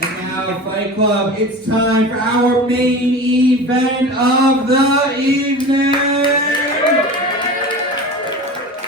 And now, Fight Club, it's time for our main event of the evening.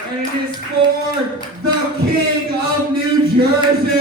And it is for the King of New Jersey,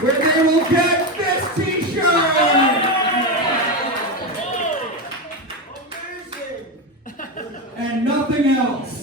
where they will get this t-shirt. And nothing else.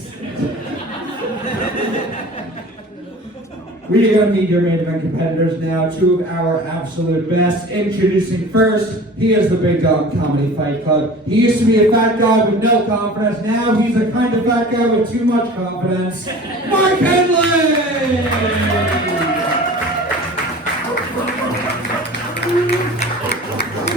We are going to meet your main event competitors now, two of our absolute best. Introducing first, he is the Big Dog Comedy Fight Club. He used to be a fat guy with no confidence. Now he's a kind of fat guy with too much confidence. Mark Henely!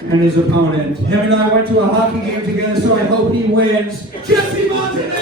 And his opponent. Him and I went to a hockey game together, so I hope he wins. Jesse Montanez!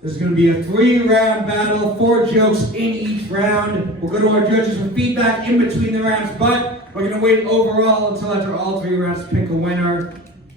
This is going to be a 3-round battle, 4 jokes in each round. We'll go to our judges for feedback in between the rounds, but we're going to wait overall until after all 3 rounds to pick a winner.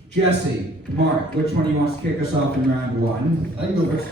Jesse, Mark, which one of you wants to kick us off in round 1? I can go first.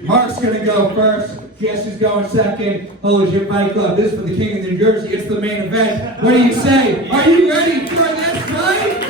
Mark's going to go first. Jesse's going second. Holy shit, Fight Club. This is for the King of New Jersey. It's the main event. What do you say? Are you ready for this fight?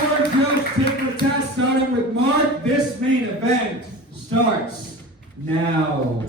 4 jokes, take the test, starting with Mark. This main event starts now.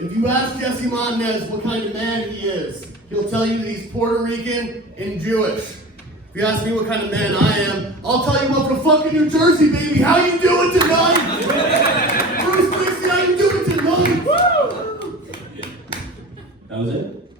If you ask Jesse Montanez what kind of man he is, he'll tell you that he's Puerto Rican and Jewish. If you ask me what kind of man I am, I'll tell you I'm from fucking New Jersey, baby. How you doing tonight? Bruce Dixie, how you doing tonight? Woo! That was it?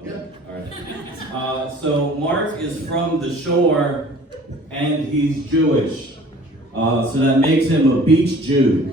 Okay. Yeah. All right. So Mark is from the shore, and he's Jewish. So that makes him a beach Jew.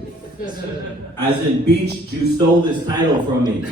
As in, beach Jew stole this title from me.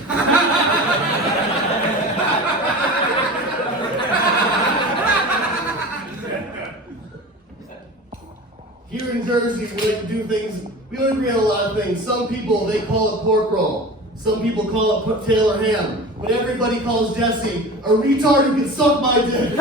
Here in Jersey, we like to do things, we don't agree on a lot of things. Some people, they call it pork roll. Some people call it Taylor ham. But everybody calls Jesse a retard who can suck my dick.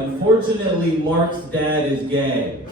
Unfortunately, Mark's dad is gay.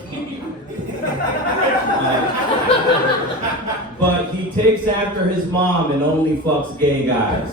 But he takes after his mom and only fucks gay guys.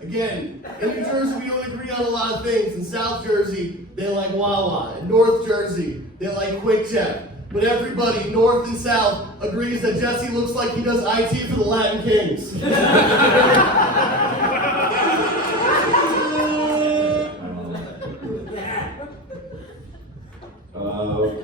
Again, in New Jersey, we don't agree on a lot of things. In South Jersey, they like Wawa. In North Jersey, they like Quick Check. But everybody, North and South, agrees that Jesse looks like he does IT for the Latin Kings.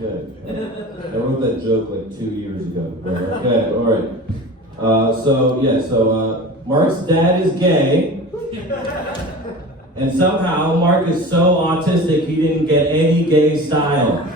Okay. I wrote that joke like 2 years ago. Okay, alright. Mark's dad is gay. And somehow Mark is so autistic he didn't get any gay style.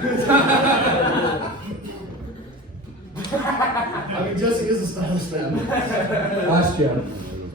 I mean, Jesse is a stylish man. Last joke.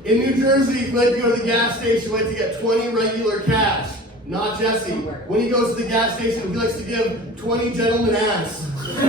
In New Jersey, if you like to go to the gas station, you like to get 20 regular cash. Not Jesse. When he goes to the gas station, he likes to give 20 gentlemen ass. He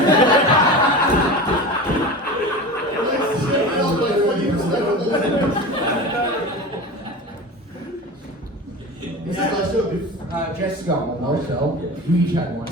likes to shake it up by 20% of the women. This is the last joke, dude. Jesse's got one more, so you each had one.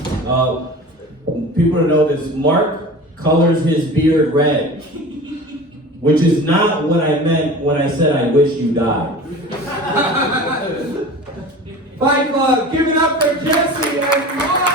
People to know this, Mark colors his beard red, which is not what I meant when I said I wish you died. Fight Club, give it up for Jesse and Mark!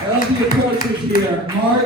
I love the approaches here. Mark,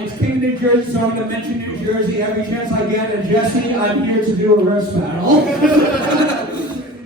it's King of New Jersey, so I'm going to mention New Jersey every chance I get. And Jesse, I'm here to do a roast battle.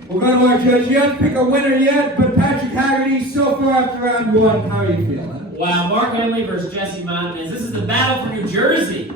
We'll go to our judge yet, pick a winner yet, but Patrick Haggerty, so far after round 1, how are you feeling? Wow, Mark Henely versus Jesse Montanez. This is the battle for New Jersey.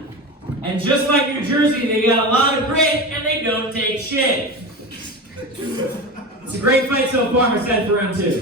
And just like New Jersey, they got a lot of grit and they don't take shit. It's a great fight so far. I'm excited for round 2.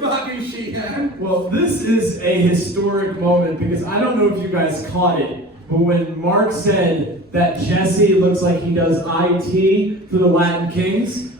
Robbie Sheehan. Well, this is a historic moment because I don't know if you guys caught it, but when Mark said that Jesse looks like he does IT for the Latin Kings,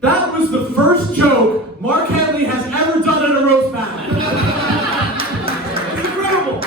that was the first joke Mark Henely has ever done at a roast battle. It's incredible.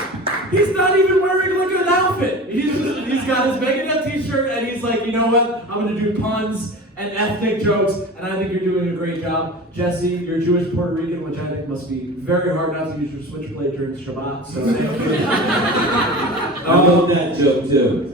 He's not even wearing like an outfit. He's got his Megadeth t-shirt and he's like, you know what? I'm gonna do puns and ethnic jokes, and I think you're doing a great job. Jesse, you're Jewish Puerto Rican, which I think must be very hard not to use your switchblade during Shabbat, so thank you. I love that joke too.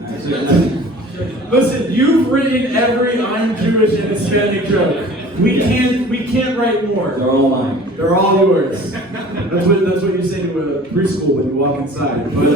Listen, you've written every I'm Jewish and Hispanic joke. We can't write more. They're all mine. They're all yours. That's what you say to a preschool when you walk inside. But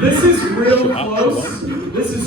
this is real close.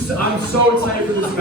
I'm so excited for this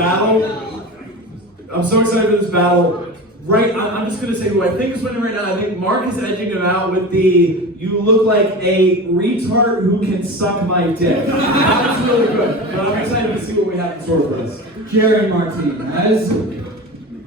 battle. Right, I'm just gonna say who I think is winning right now. I think Mark is edging him out with the "you look like a retard who can suck my dick." That was really good. But I'm excited to see what we have in store for us. Jerry Martinez.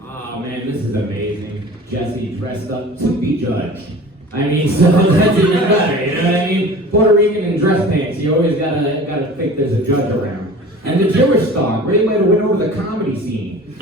Oh man, this is amazing. Jesse dressed up to be judged. I mean, so that's even better, you know what I mean? Puerto Rican in dress pants, you always gotta think there's a judge around. And the Jewish star, great way to win over the comedy scene.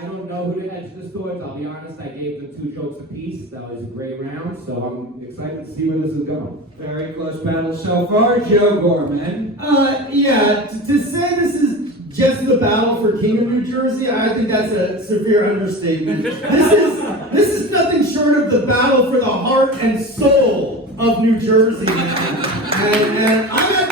I don't know who to edge this towards. I'll be honest, I gave them 2 jokes apiece. That was a great round, so I'm excited to see where this is going. Very close battle so far. Joe Gorman. To say this is just the battle for King of New Jersey, I think that's a severe understatement. This is nothing short of the battle for the heart and soul of New Jersey, man. And I'm at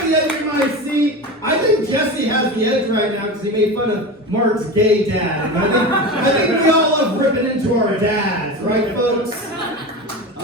the edge of my seat. I think Jesse has the edge right now because he made fun of Mark's gay dad. And I think we all love ripping into our dads, right, folks? I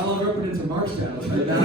love ripping into Mark's dad right now.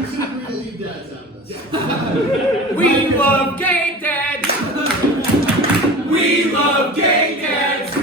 You should really leave dads out of this. We love gay dads! We love gay dads! I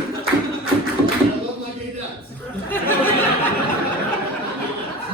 love my gay dads.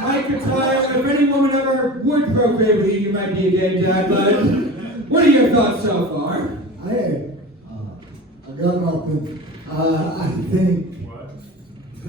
Mike Cotayo, if any woman ever would procreate with you, you might be a gay dad, bud. What are your thoughts so far? I got nothing. I think.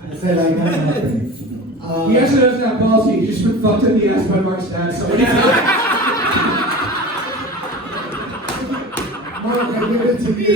I said I got nothing. He actually doesn't have policy. He's just been fucked in the ass by Mark's dad. So what do you think? Mark, I give it to you.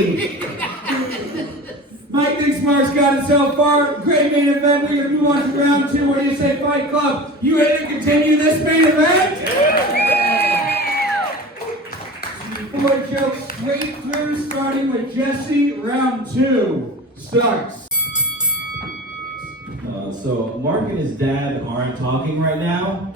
Mike thinks Mark's got it so far. Great main event. We're going to move on to round 2. What do you say, Fight Club? You ready to continue this main event? 4 jokes straight through, starting with Jesse. Round 2 starts. So Mark and his dad aren't talking right now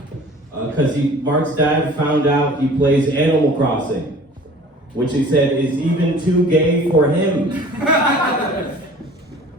because Mark's dad found out he plays Animal Crossing, which he said is even too gay for him.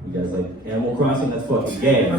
You guys like Animal Crossing? That's fucking gay.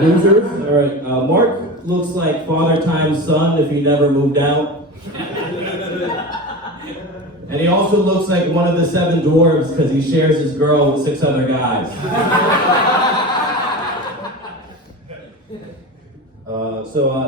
Losers. All right. Mark looks like Father Time's son if he never moved out. And he also looks like one of the 7 dwarves because he shares his girl with 6 other guys.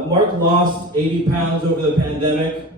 Mark lost 80 pounds over the pandemic.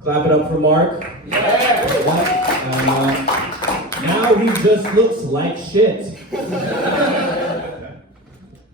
Clap it up for Mark. Now he just looks like shit.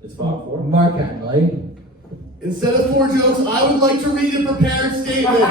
It's 5-4. Mark Henely. Instead of 4 jokes, I would like to read a prepared statement.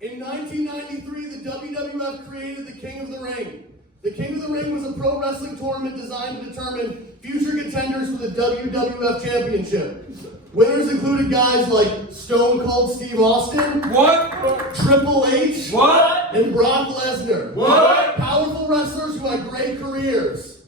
In 1993, the WWF created the King of the Ring. The King of the Ring was a pro wrestling tournament designed to determine future contenders for the WWF Championship. Winners included guys like Stone Cold Steve Austin, What? Triple H, What? and Brock Lesnar. What? Powerful wrestlers who had great careers.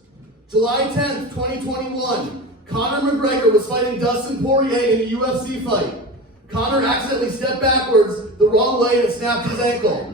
July 10th, 2021, Conor McGregor was fighting Dustin Poirier in a UFC fight. Conor accidentally stepped backwards the wrong way and snapped his ankle.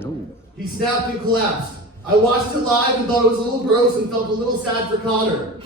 He snapped and collapsed. I watched it live and thought it was a little gross and felt a little sad for Conor.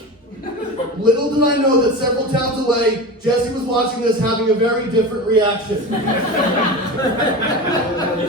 Little did I know that several towns away, Jesse was watching this having a very different reaction.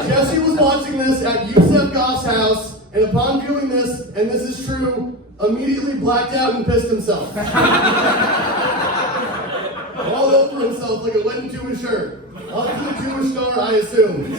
Jesse was watching this at Yusef Goff's house, and upon viewing this, and this is true, immediately blacked out and pissed himself. All over himself like it went into his shirt. Up to the Jewish star, I assume.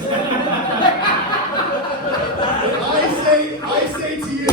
I say to you,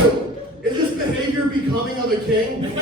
is this behavior becoming of a king?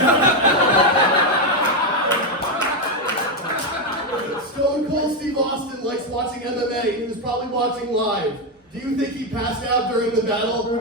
Stone Cold Steve Austin likes watching MMA, and he was probably watching live. Do you think he passed out during the battle?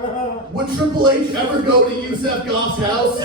Would Triple H ever go to Yusef Goff's house?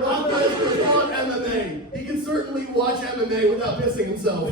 Rock Lesnar fought MMA. He can certainly watch MMA without pissing himself.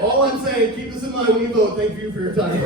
All I'm saying, keep this in mind when you vote. Thank you for your time.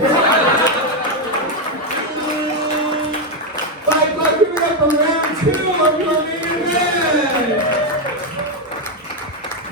Fight Club, give it up for round 2 of your main event.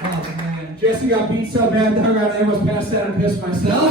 Oh man, Jesse got beat so bad that I almost passed out and pissed myself.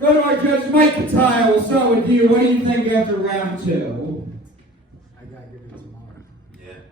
Go to our judge, Mike Cotayo. We'll start with you. What do you think after round 2? I gotta give it to Mark.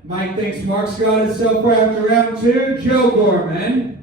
Mike thinks Mark's got it so far after round 2. Joe Gorman.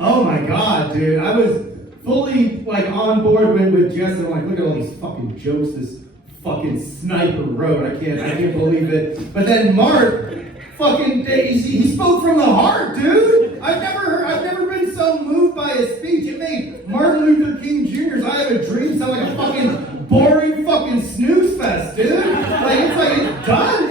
Oh my god, dude. I was fully on board with Jesse. I'm like, look at all these fucking jokes this fucking sniper wrote. I can't believe it. But then Mark fucking he spoke from the heart, dude. I've never been so moved by his speech. It made Martin Luther King Jr.'s "I Have a Dream" sound like a fucking boring fucking snooze fest, dude. It's done,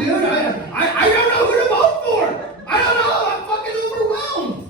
dude. I don't know who to vote for. I don't know. I'm fucking overwhelmed.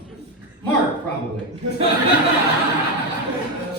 Mark, probably.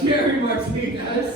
Jerry Martinez.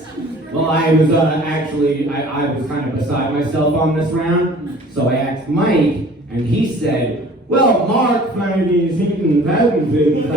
Well, I was actually, I was kind of beside myself on this round, so I asked Mike, and he said, well, Mark found his eating patties in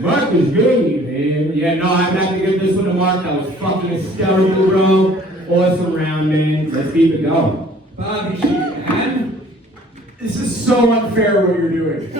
Mark is great, man. Yeah, no, I'm not gonna give this one to Mark. That was fucking hysterical, bro. Awesome round, man. Let's keep it going. Bobby Sheehan. This is so unfair what you're doing.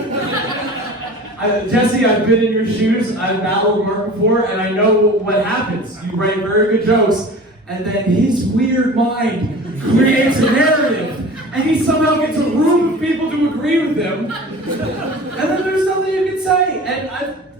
Jesse, I've been in your shoes. I've battled Mark before, and I know what happens. You write very good jokes, and then his weird mind creates a narrative, and he somehow gets a room of people to agree with him, and then there's nothing you can say. And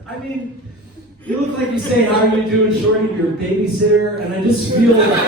I mean, you look like you say, how are you doing, Shorty? You're a babysitter, and I just feel like...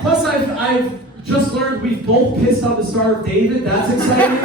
Plus, I've just learned we've both pissed on the Star of David. That's exciting.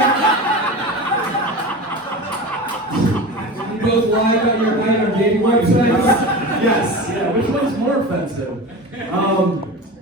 You both lie about your height on dating websites? Yes. Yeah. Which one's more offensive?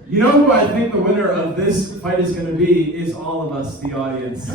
You know who I think the winner of this fight is going to be is all of us, the audience.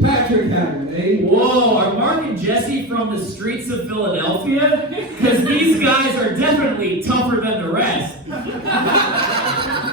Patrick Haggerty. Whoa, are Mark and Jesse from the streets of Philadelphia? Because these guys are definitely tougher than the rest.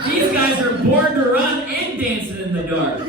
These guys are born to run and dancing in the dark.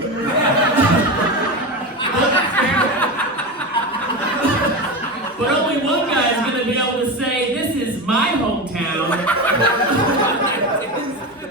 But only one guy's going to be able to say, this is my hometown.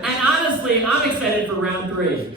And honestly, I'm excited for round 3.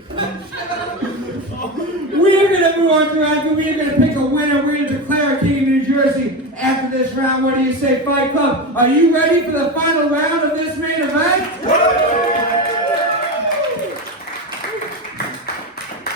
We are going to move on to round 2. We are going to pick a winner. We're going to declare a king of New Jersey after this round. What do you say, Fight Club? Are you ready for the final round of this main event?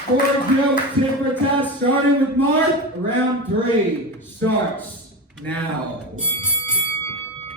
4 jokes, tit for tat, starting with Mark. Round 3 starts now.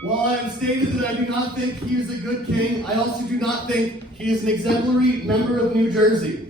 While I have stated that I do not think he is a good king, I also do not think he is an exemplary member of New Jersey.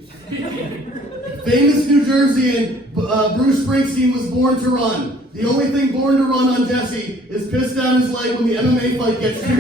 Famous New Jerseyan Bruce Springsteen was born to run. The only thing born to run on Jesse is piss down his leg when the MMA fight gets too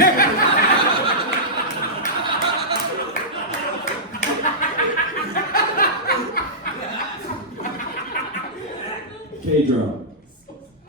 K-Drum,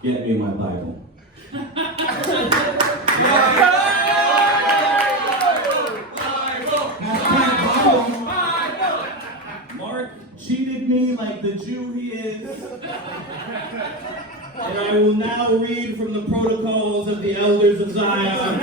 get me my Bible. Mark cheated me like the Jew he is. And I will now read from the protocols of the elders of Zion.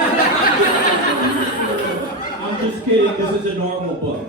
I'm just kidding, this is a normal book.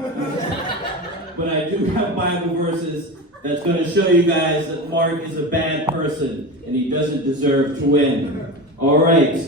do have Bible verses that's going to show you guys that Mark is a bad person and he doesn't deserve to win. All right,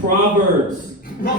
Proverbs. Wait, no,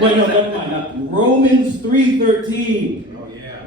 never mind. Romans 3:13. Oh, yeah.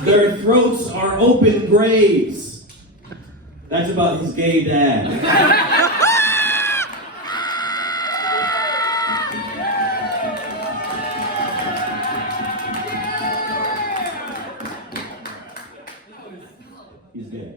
Their throats are open graves. That's about his gay dad. He's gay.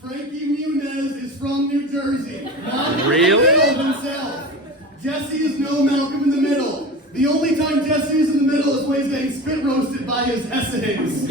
Frankie Muniz is from New Jersey. Not Really? himself. Jesse is no Malcolm in the Middle. The only time Jesse is in the middle is when he's getting spit roasted by his essays.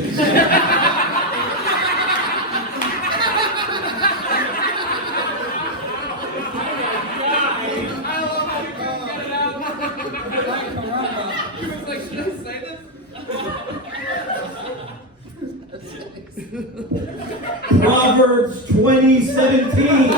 Proverbs 20:17.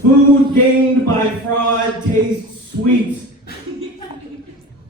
Food gained by fraud tastes sweet,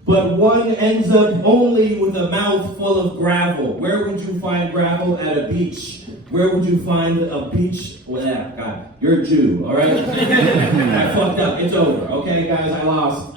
but one ends up only with a mouth full of gravel. Where would you find gravel? At a beach. Where would you find a beach? Well, yeah, God, you're a Jew, all right? I fucked up. It's over. Okay, guys, I lost.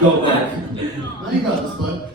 Go back. Now you got this, bud.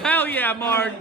Hell yeah, Mark.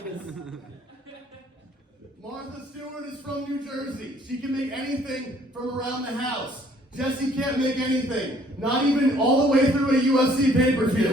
Martha Stewart is from New Jersey. She can make anything from around the house. Jesse can't make anything. Not even all the way through a USC pay-per-view.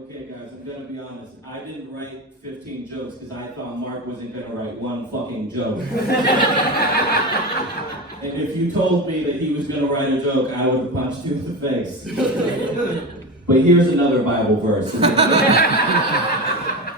Okay, guys, I'm gonna be honest. I didn't write 15 jokes because I thought Mark wasn't gonna write one fucking joke. And if you told me that he was gonna write a joke, I would have punched you in the face. But here's another Bible verse.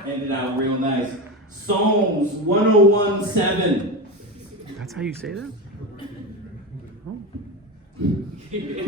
Ended out real nice. Psalms 101:7. That's how you say that?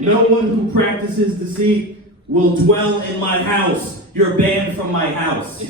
No one who practices deceit will dwell in my house. You're banned from my house.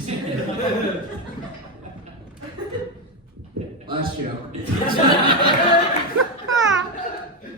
Last joke.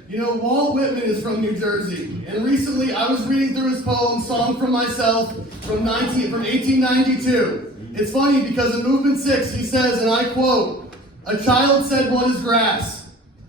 You know, Walt Whitman is from New Jersey, and recently I was reading through his poem, Song from Myself, from 1892. It's funny because in Movement 6 he says, and I quote, "A child said, 'What is grass?'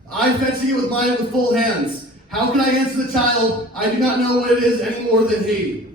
I fetching it with mine with full hands. How can I answer the child? I do not know what it is any more than he.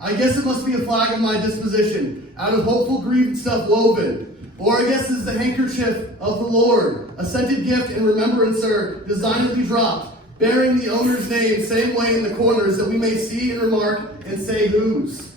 I guess it must be a flag of my disposition, out of hopeful grieved stuff woven. Or I guess it's the handkerchief of the Lord, a scented gift in remembrancer, designedly dropped, bearing the owner's name, same way in the corners, that we may see and remark and say whose."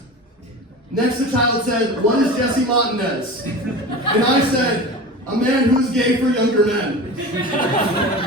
Next the child said, "What is Jesse Montanez?" And I said, "A man who's gay for younger men."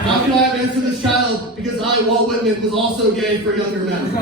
How can I have answered this child? Because I, Walt Whitman, was also gay for younger men.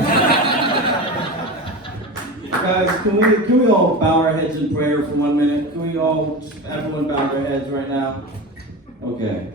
Guys, can we all bow our heads in prayer for 1 minute? Can we all, everyone bow their heads right now? Okay.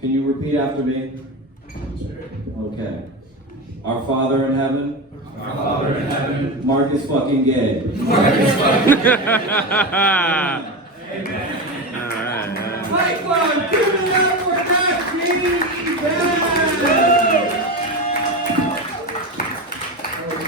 Can you repeat after me? Okay. Our Father in heaven. Our Father in heaven. Mark is fucking gay. Mark is fucking gay. Amen. All right. Fight Club, give it up for that meeting event!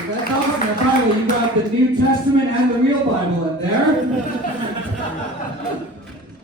That's awesome. Now, Bible, you got the New Testament and the real Bible in there.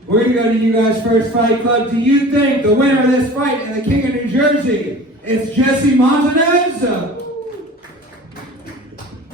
We're going to go to you guys first, Fight Club. Do you think the winner of this fight and the King of New Jersey is Jesse Montanez?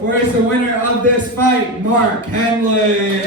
Or is the winner of this fight Mark Henely?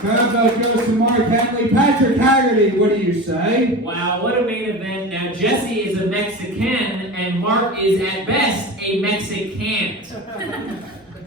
Combo goes to Mark Henely. Patrick Haggerty, what do you say? Wow, what a main event. Now, Jesse is a Mexican, and Mark is at best a Mexican.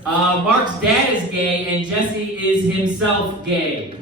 Mark's dad is gay, and Jesse is himself gay.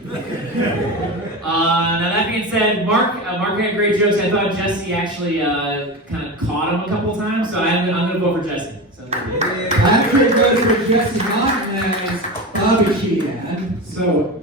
Now that being said, Mark had great jokes. I thought Jesse actually kind of caught him a couple times, so I'm gonna go for Jesse. Patrick goes for Jesse Montanez. Bobby Sheehan. So,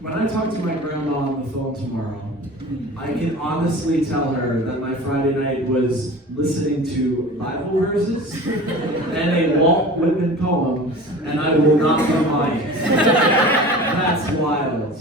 when I talk to my grandma on the phone tomorrow, I can honestly tell her that my Friday night was listening to Bible verses and a Walt Whitman poem, and I will not remind. That's wild.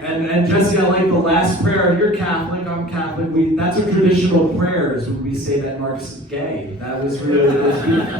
And Jesse, I like the last prayer. You're Catholic, I'm Catholic. That's a traditional prayer, is when we say that Mark's gay. That was really,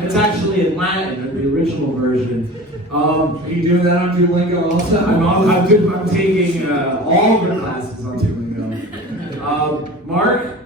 it's actually in Latin, the original version. Are you doing that on Duolingo also? I'm taking all the classes on Duolingo. Mark,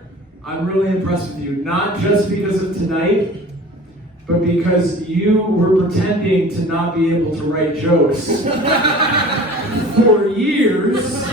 I'm really impressed with you, not just because of tonight, but because you were pretending to not be able to write jokes for years.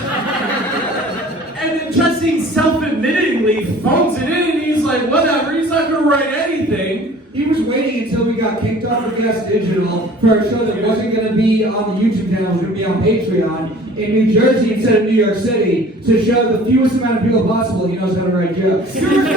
And then Jesse self-admittingly phones it in and he's like, whatever, he's not gonna write anything. He was waiting until we got kicked off of Gas Digital for a show that wasn't going to be on the YouTube channel, it was going to be on Patreon in New Jersey instead of New York City to show the fewest amount of people possible he knows how to write jokes. You're a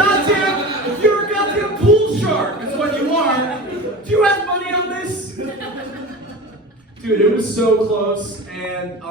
goddamn pool shark, that's what you are. Do you have money on this? Dude, it was so close, and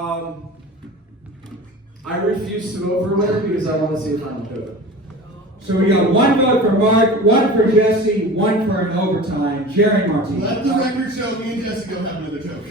I refuse to vote for winner because I want to see a final joke. So we got one vote for Mark, one for Jesse, one for an overtime. Jerry Martinez. Let the record show me and Jesse don't have another joke.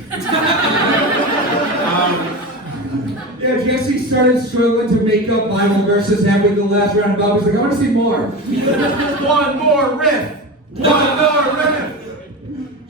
Yeah, Jesse started struggling to make up Bible verses halfway the last round. Bob was like, I want to see more. One more riff! One more riff!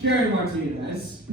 Jerry Martinez.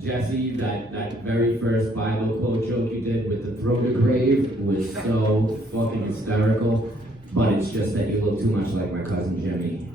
Jesse, that very first Bible quote joke you did with the throw to grave was so fucking hysterical. But it's just that you look too much like my cousin Jimmy,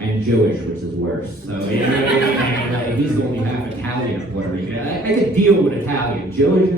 and Jewish, which is worse. So you know what I mean? And, he's only half Italian in Puerto Rico. I could deal with Italian. Jewish,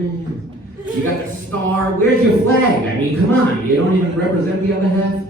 you got the star. Where's your flag? I mean, come on, you don't even represent the other half.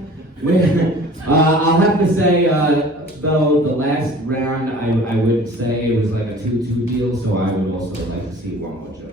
I'll have to say, though, the last round, I would say it was like a 2-2 deal. So I would also like to see one more joke.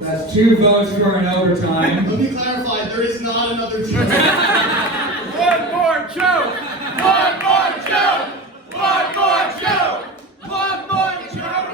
That's 2 votes for an overtime. Let me clarify, there is not another joke. One more joke! One more joke! One more joke! One more joke!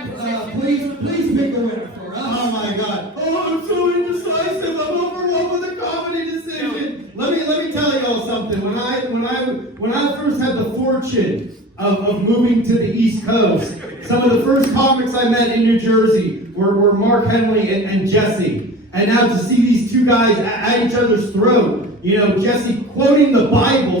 Please pick a winner for us. Oh my God. Oh, I'm so indecisive. I'm overwhelmed with a comedy decision. Let me tell you all something. When I first had the fortune of moving to the East Coast, some of the first comics I met in New Jersey were Mark Henely and Jesse. And now to see these two guys at each other's throat, you know, Jesse quoting the Bible,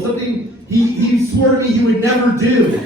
something he swore to me he would never do.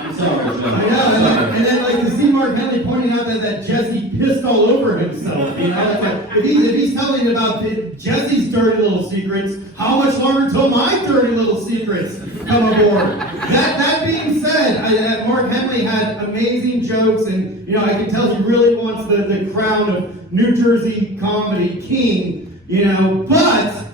I'm sorry, Joe. I know, and then like to see Mark Henley pointing out that Jesse pissed all over himself, you know? It's like, if he's telling about Jesse's dirty little secrets, how much longer till my dirty little secrets come aboard? That being said, Mark Henley had amazing jokes, and you know, I can tell he really wants the crown of New Jersey comedy king, you know, but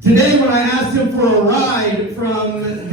today, when I asked him for a ride from the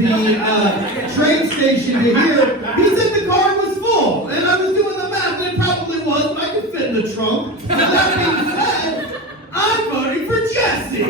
train station to here, he said the car was full. And I was doing the math, and it probably was, but I could fit in the trunk. So that being said, I'm voting for Jesse.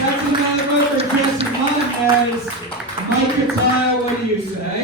That's another vote for Jesse Montanez. Mike Cotayo, what do you say?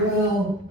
Well,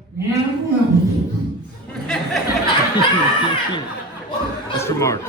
That's for Mark.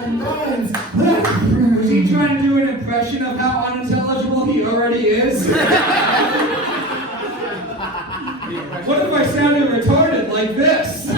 Was he trying to do an impression of how unintelligible he already is? What if I sounded retarded like this?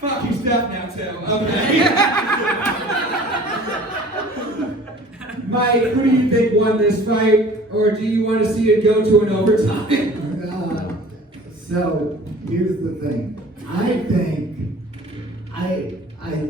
Fuck, he's deaf now too. Okay. Mike, who do you think won this fight, or do you want to see it go to an overtime? so here's the thing. I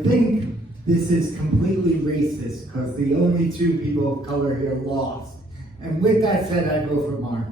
think this is completely racist because the only 2 people of color here lost. And with that said, I go for Mark.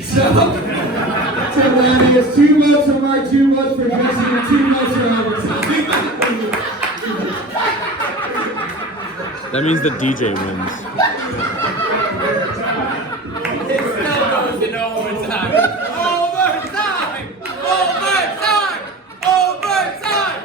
So Lanny, it's 2 votes for Mark, 2 votes for Jesse, and 2 votes for overtime. That means the DJ wins. It still goes in overtime. Overtime! Overtime! Overtime!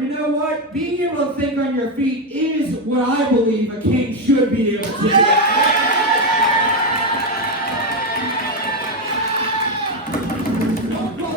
You know what? Being able to think on your feet is what I believe a king should be able to do.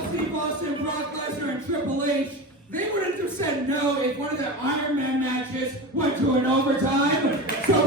Steve Austin, Brock Lesnar, and Triple H, they wouldn't have said no if one of their Iron Man matches went to an overtime. So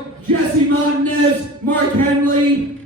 out Jesse Montanez, Mark Henely.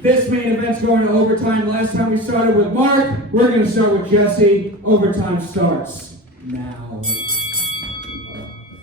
This main event's going to overtime. Last time we started with Mark, we're going to start with Jesse. Overtime starts now.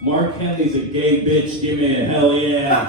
Mark Henley's a gay bitch. Give me a hell yeah.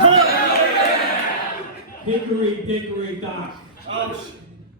Hickory dickory dock.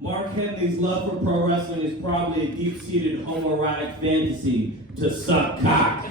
Mark Henley's love for pro wrestling is probably a deep-seated homoerotic fantasy to suck cock.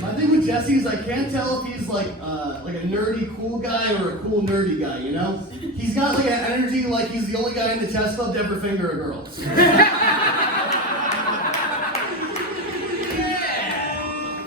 My thing with Jesse is I can't tell if he's like a nerdy cool guy or a cool nerdy guy, you know? He's got like an energy like he's the only guy in the chess club to ever finger a girl.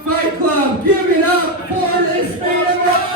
Fight Club, give it up for this main event!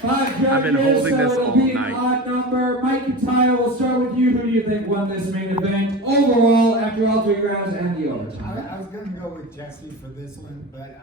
Five judges, I've been holding this so it'll all be an night. odd number. Mike Cotayo, we'll start with you. Who do you think won this main event overall after all 3 rounds and the overtime? I was gonna go with Jesse for this one, but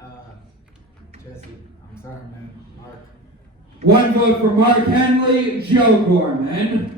Jesse, I'm sorry, man. Mark. One vote for Mark Henley, Joe Gorman.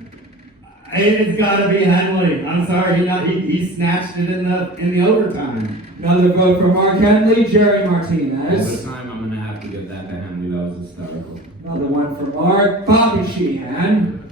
It's gotta be Henley. I'm sorry, he snatched it in the overtime. Another vote for Mark Henley, Jerry Martinez. Time I'm gonna have to give that to Henry. That was hysterical. Another one for Mark, Bobby Sheehan.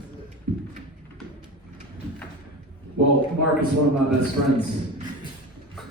Well, Mark is one of my best friends.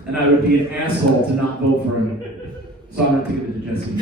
And I would be an asshole to not vote for him. So I'm going to give it to Jesse.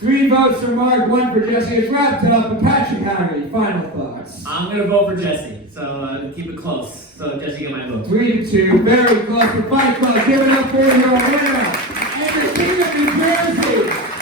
3 votes for Mark, 1 for Jesse. It's wrapped it up. And Patrick Haggerty, final thoughts. I'm gonna vote for Jesse, so keep it close. So Jesse get my vote. 3-2, very close to Fight Club. Give it up for your winner. And the King of New Jersey,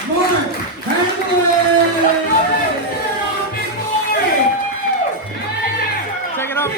Mark Henley! Take it up.